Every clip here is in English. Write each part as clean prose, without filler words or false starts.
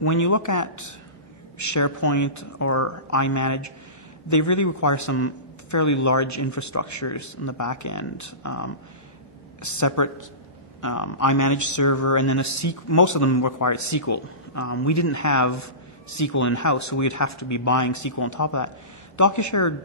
When you look at SharePoint or iManage, they really require some fairly large infrastructures in the back end. Separate iManage server, and then most of them required SQL. We didn't have SQL in-house, so we'd have to be buying SQL on top of that. DocuShare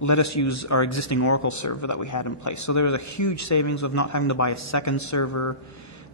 let us use our existing Oracle server that we had in place. So there was a huge savings of not having to buy a second server,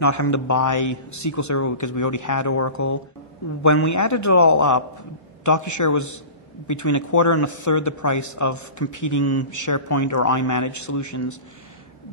not having to buy SQL Server because we already had Oracle. When we added it all up, DocuShare was between a quarter and a third the price of competing SharePoint or iManage solutions,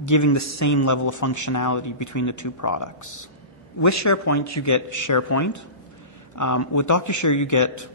giving the same level of functionality between the two products. With SharePoint, you get SharePoint. With DocuShare, you get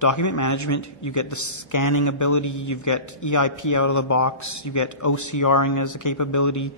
document management, you get the scanning ability, you get EIP out of the box, you get OCRing as a capability,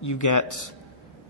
you get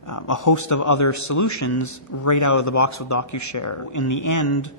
a host of other solutions right out of the box with DocuShare. In the end,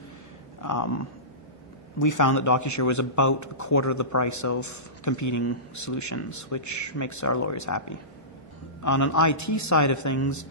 we found that DocuShare was about a quarter of the price of competing solutions, which makes our lawyers happy. On an IT side of things,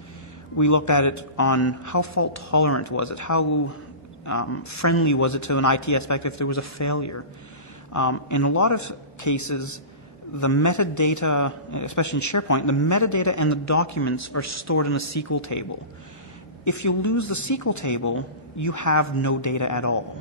we looked at it on how fault tolerant was it, how friendly was it to an IT aspect if there was a failure. In a lot of cases, the metadata, especially in SharePoint, the metadata and the documents are stored in a SQL table. If you lose the SQL table, you have no data at all.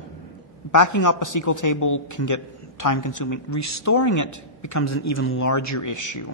Backing up a SQL table can get time-consuming. Restoring it becomes an even larger issue.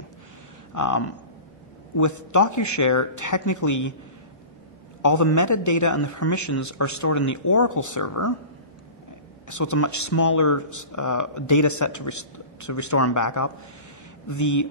With DocuShare, technically, all the metadata and the permissions are stored in the Oracle server, so it's a much smaller data set to restore and back up. The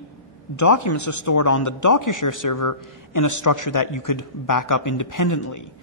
documents are stored on the DocuShare server in a structure that you could back up independently.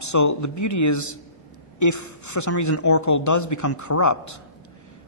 So the beauty is, if for some reason Oracle does become corrupt,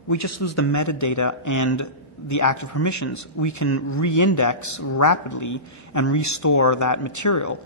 we just lose the metadata and the active permissions. We can re-index rapidly and restore that material.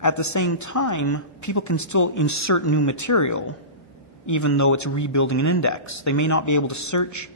At the same time, people can still insert new material even though it's rebuilding an index. They may not be able to search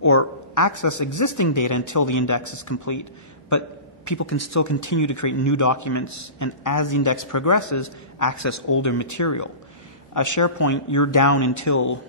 or access existing data until the index is complete, but people can still continue to create new documents, and as the index progresses, access older material. SharePoint, you're down until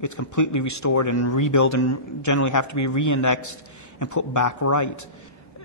it's completely restored and rebuilt, and generally have to be re-indexed and put back right.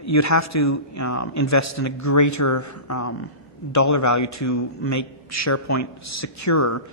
You'd have to invest in a greater dollar value to make SharePoint secure,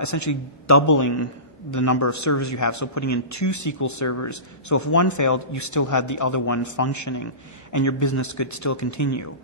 essentially doubling the number of servers you have, so putting in 2 SQL servers. So if one failed, you still had the other one functioning, and your business could still continue.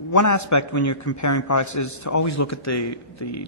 One aspect when you're comparing products is to always look at the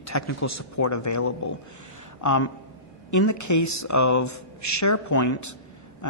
technical support available. In the case of SharePoint,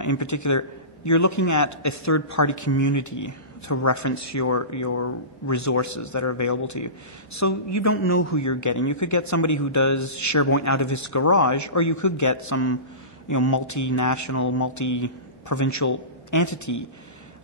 in particular, you're looking at a third-party community to reference your resources that are available to you. So you don't know who you're getting. You could get somebody who does SharePoint out of his garage, or you could get some multinational, multi-provincial entity.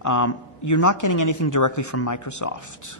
You're not getting anything directly from Microsoft.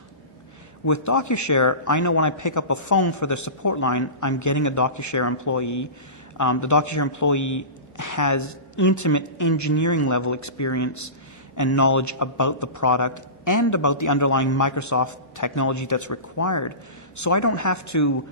With DocuShare, I know when I pick up a phone for their support line, I'm getting a DocuShare employee. The DocuShare employee has intimate engineering level experience and knowledge about the product and about the underlying Microsoft technology that's required. So I don't have to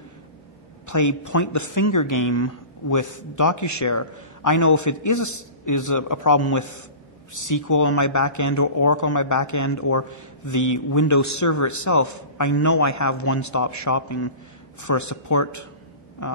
play point the finger game with DocuShare. I know if it is a problem with SQL on my back end or Oracle on my back end or the Windows server itself, I know I have one-stop shopping for support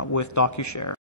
with DocuShare.